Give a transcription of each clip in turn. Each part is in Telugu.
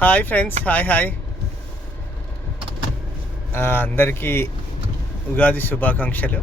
Hi friends, hi. అందరికీ ఉగాది శుభాకాంక్షలు.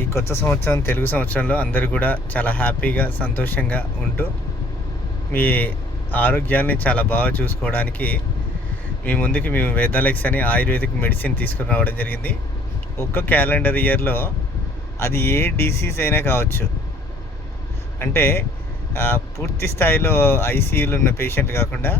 ఈ కొత్త సంవత్సరం, తెలుగు సంవత్సరంలో అందరూ కూడా చాలా హ్యాపీగా, సంతోషంగా ఉంటూ మీ ఆరోగ్యాన్ని చాలా బాగా చూసుకోవడానికి మీ ముందుకి మేము వేదాలెక్స్ అని ఆయుర్వేదిక్ మెడిసిన్ తీసుకుని రావడం జరిగింది. ఒక్క క్యాలెండర్ ఇయర్లో అది ఏ డిసీజ్ అయినా కావచ్చు, అంటే పూర్తి స్థాయిలో ఐసీయూలో ఉన్న పేషెంట్ కాకుండా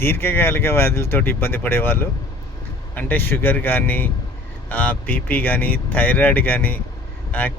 దీర్ఘకాలిక వ్యాధులతో ఇబ్బంది పడేవాళ్ళు, అంటే షుగర్ కానీ, బీపీ కానీ, థైరాయిడ్ కానీ,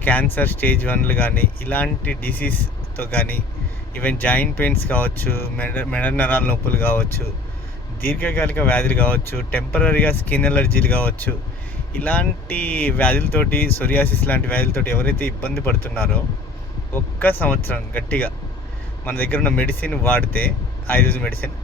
క్యాన్సర్ స్టేజ్ 1లు కానీ, ఇలాంటి డిసీజ్తో కానీ, ఈవెన్ జాయింట్ పెయిన్స్ కావచ్చు, మెడ నరాల నొప్పులు కావచ్చు, దీర్ఘకాలిక వ్యాధులు కావచ్చు, టెంపరీగా స్కిన్ ఎలర్జీలు కావచ్చు, ఇలాంటి వ్యాధులతోటి, సోరియాసిస్ లాంటి వ్యాధులతోటి ఎవరైతే ఇబ్బంది పడుతున్నారో ఒక్క సంవత్సరం గట్టిగా మన దగ్గర ఉన్న మెడిసిన్ వాడితే, ఆయుర్వేద మెడిసిన్,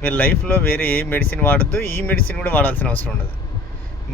మీరు లైఫ్లో వేరే ఏ మెడిసిన్ వాడద్దు, ఈ మెడిసిన్ కూడా వాడాల్సిన అవసరం ఉండదు.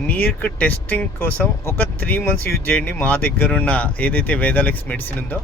మీకు టెస్టింగ్ కోసం ఒక 3 months యూజ్ చేయండి. మా దగ్గర ఉన్న ఏదైతే వేదాలెక్స్ మెడిసిన్ ఉందో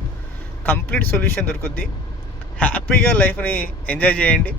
కంప్లీట్ సొల్యూషన్ దొరుకుద్ది. హ్యాపీగా లైఫ్ని ఎంజాయ్ చేయండి.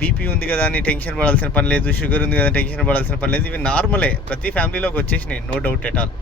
బీపీ ఉంది కదా అని టెన్షన్ పడాల్సిన పని లేదు, షుగర్ ఉంది కదా టెన్షన్ పడాల్సిన పని లేదు. ఇవి నార్మలే, ప్రతి ఫ్యామిలీలోకి వచ్చేసినాయి, నో డౌట్ ఎట్ ఆల్.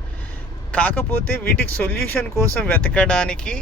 కాకపోతే వీటికి సొల్యూషన్ కోసం వెతకడానికి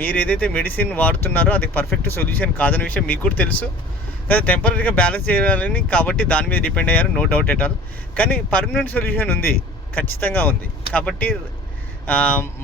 మీరు ఏదైతే మెడిసిన్ వాడుతున్నారో అది పర్ఫెక్ట్ సొల్యూషన్ కాదనే విషయం మీకు కూడా తెలుసు కదా. టెంపరీగా బ్యాలెన్స్ చేయాలని కాబట్టి దాని మీద డిపెండ్ అయ్యారు, నో డౌట్ ఎట్ ఆల్. కానీ పర్మనెంట్ సొల్యూషన్ ఉంది, ఖచ్చితంగా ఉంది. కాబట్టి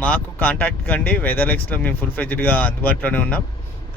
మాకు కాంటాక్ట్ కండి. వేదాలెక్స్లో మేము ఫుల్ ఫ్లెడ్జ్డ్గా అందుబాటులోనే ఉన్నాం.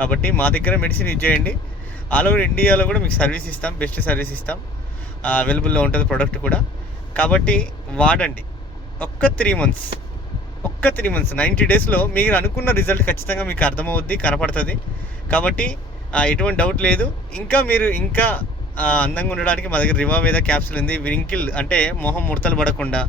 కాబట్టి మా దగ్గర మెడిసిన్ యూజ్ చేయండి. ఆల్ ఓవర్ ఇండియాలో కూడా మీకు సర్వీస్ ఇస్తాం, బెస్ట్ సర్వీస్ ఇస్తాం, అవైలబుల్లో ఉంటుంది ప్రోడక్ట్ కూడా. కాబట్టి వాడండి. ఒక్క 3 months 90 daysలో మీరు అనుకున్న రిజల్ట్ ఖచ్చితంగా మీకు అర్థమవుద్ది, కనపడుతుంది. కాబట్టి ఎటువంటి డౌట్ లేదు. మీరు ఇంకా అందంగా ఉండడానికి మా దగ్గర రివావేద క్యాప్సూల్ ఉంది. విరింకిల్ అంటే మొహం ముడతలు పడకుండా,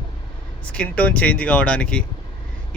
స్కిన్ టోన్ చేంజ్ కావడానికి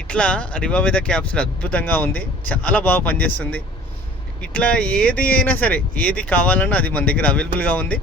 ఇట్లా రివావేద క్యాప్సూల్ అద్భుతంగా ఉంది, చాలా బాగా పనిచేస్తుంది. ఇట్లా ఏది అయినా సరే, ఏది కావాలన్నా అది మన దగ్గర అవైలబుల్గా ఉంది.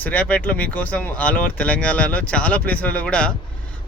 సూర్యాపేటలో మీకోసం ఆల్ ఓవర్ తెలంగాణలో చాలా ప్లేసులలో కూడా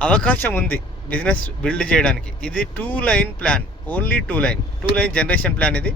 అవకాశం ఉంది బిజినెస్ బిల్డ్ చేయడానికి. ఇది 2-line plan, only 2-line generation plan. ఇది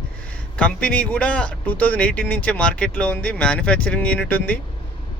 కంపెనీ కూడా 2018 నుంచే మార్కెట్లో ఉంది. మ్యానుఫ్యాక్చరింగ్ యూనిట్ ఉంది,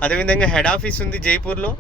అదేవిధంగా హెడ్ ఆఫీస్ ఉంది జైపూర్లో,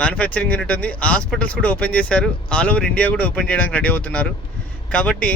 మ్యానుఫ్యాక్చరింగ్ యూనిట్ ఉంది. హాస్పిటల్స్ కూడా ఓపెన్ చేశారు, ఆల్ ఓవర్ ఇండియా కూడా ఓపెన్ చేయడానికి రెడీ అవుతున్నారు. కాబట్టి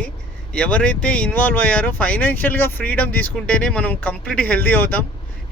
ఎవరైతే ఇన్వాల్వ్ అయ్యారో ఫైనాన్షియల్గా ఫ్రీడమ్ తీసుకుంటేనే మనం కంప్లీట్ హెల్తీ అవుతాం.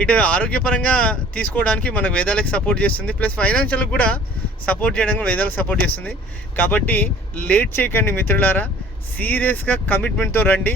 ఇటు ఆరోగ్యపరంగా తీసుకోవడానికి మన వేదాలకు సపోర్ట్ చేస్తుంది, ప్లస్ ఫైనాన్షియల్గా కూడా సపోర్ట్ చేయడానికి వేదాలకు సపోర్ట్ చేస్తుంది. కాబట్టి లేట్ చేయకండి మిత్రులారా, సీరియస్గా కమిట్మెంట్తో రండి.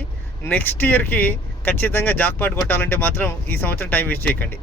నెక్స్ట్ ఇయర్కి ఖచ్చితంగా జాక్పాట్ కొట్టాలంటే మాత్రం ఈ సంవత్సరం టైం వేస్ట్ చేయకండి.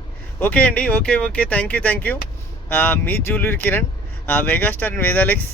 ఓకే అండి, ఓకే. Thank you. మీ జ్యువెలరీ కిరణ్, మెగాస్టార్ అండ్ వేదాలెక్స్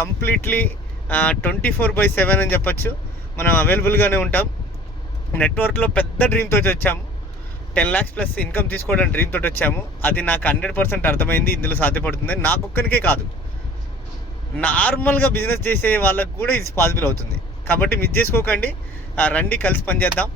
కంప్లీట్లీ 24/7 అని చెప్పచ్చు. మనం అవైలబుల్గానే ఉంటాం. నెట్వర్క్లో పెద్ద డ్రీమ్తో వచ్చాము, 10 lakhs ప్లస్ ఇన్కమ్ తీసుకోవడానికి డ్రీమ్ తోటి వచ్చాము. అది నాకు 100% అర్థమైంది, ఇందులో సాధ్యపడుతుంది. నాకు ఒక్కరికే కాదు, నార్మల్గా బిజినెస్ చేసే వాళ్ళకు కూడా ఇది పాసిబుల్ అవుతుంది. కాబట్టి మిస్ చేసుకోకండి, రండి, కలిసి పనిచేద్దాం,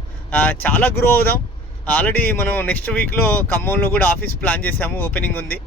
చాలా గ్రో అవుదాం. ఆల్రెడీ మనం నెక్స్ట్ వీక్లో ఖమ్మంలో కూడా ఆఫీస్ ప్లాన్ చేసాము, ఓపెనింగ్ ఉంది.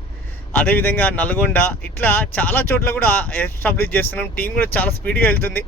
అదేవిధంగా నల్గొండ, ఇట్లా చాలా చోట్ల కూడా ఎస్టాబ్లిష్ చేస్తున్నాం. టీం కూడా చాలా స్పీడ్గా వెళ్తుంది.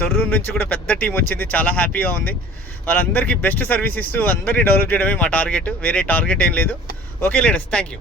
తొర్రూరు నుంచి కూడా పెద్ద టీం వచ్చింది, చాలా హ్యాపీగా ఉంది. వాళ్ళందరికీ బెస్ట్ సర్వీస్ ఇస్తూ అందరినీ డెవలప్ చేయడమే మా టార్గెట్, వేరే టార్గెట్ ఏం లేదు. Okay leaders, thank you.